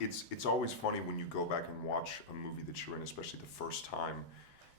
it's always funny when you go back and watch a movie that you're in, especially the first time.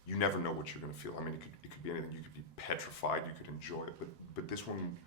You never know what you're going to feel. I mean, it could be anything. You could be petrified. You could enjoy it. But this one,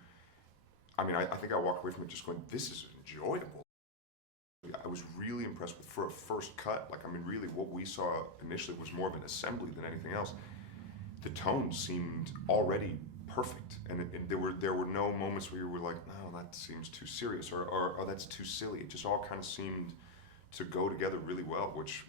I mean, I think I walked away from it just going, this is enjoyable. I was really impressed with for a first cut. Like, I mean, really, what we saw initially was more of an assembly than anything else. The tone seemed already perfect, and there were no moments where you were like, no, that seems too serious, or oh, that's too silly. It just all kind of seemed to go together really well, which,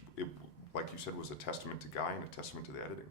like you said, was a testament to Guy and a testament to the editing.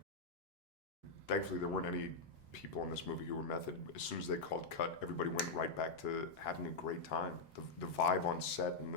Thankfully, there weren't any people in this movie who were method. As soon as they called cut, everybody went right back to having a great time. The vibe on set and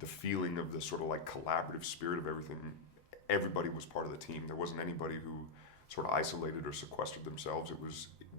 the feeling of the sort of like collaborative spirit of everything. Everybody was part of the team. There wasn't anybody who sort of isolated or sequestered themselves.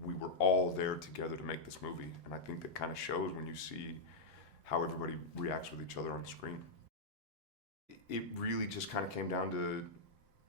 We were all there together to make this movie, and I think that kind of shows when you see how everybody reacts with each other on screen. It really just kind of came down to,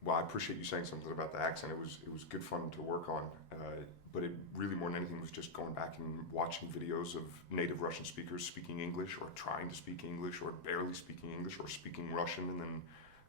well, I appreciate you saying something about the accent. It was good fun to work on, but it really more than anything was just going back and watching videos of native Russian speakers speaking English or trying to speak English or barely speaking English or speaking Russian, and then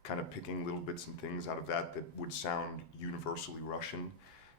kind of picking little bits and things out of that would sound universally Russian.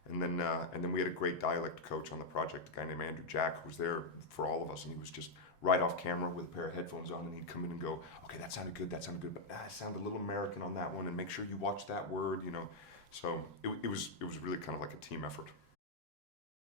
And then we had a great dialect coach on the project, a guy named Andrew Jack, who was there for all of us, and he was just right off camera with a pair of headphones on, and he'd come in and go, okay, that sounded good, but it sounded a little American on that one, and make sure you watch that word, you know. So it was really kind of like a team effort.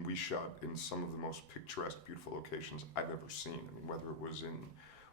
We shot in some of the most picturesque, beautiful locations I've ever seen. I mean, whether it was in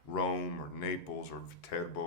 Rome or Naples or Viterbo,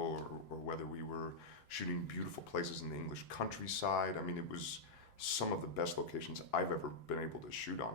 or whether we were shooting beautiful places in the English countryside. I mean, it was some of the best locations I've ever been able to shoot on.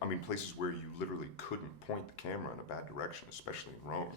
I mean, places where you literally couldn't point the camera in a bad direction, especially in Rome.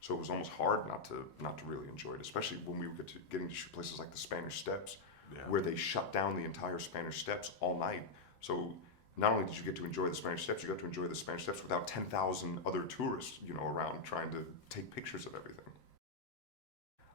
So it was almost hard not to really enjoy it, especially when we were getting to shoot places like the Spanish Steps, Yeah. where they shut down the entire Spanish Steps all night. So not only did you get to enjoy the Spanish Steps, you got to enjoy the Spanish Steps without 10,000 other tourists, you know, around trying to take pictures of everything.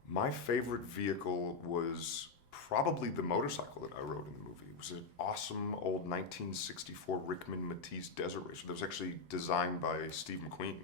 My favorite vehicle was probably the motorcycle that I rode in the movie. It was an awesome old 1964 Rickman Matisse Desert Racer that was actually designed by Steve McQueen.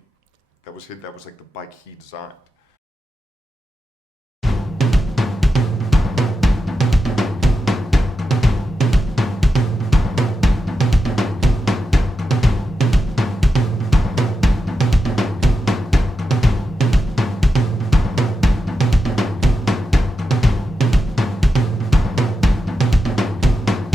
That was like the bike he designed.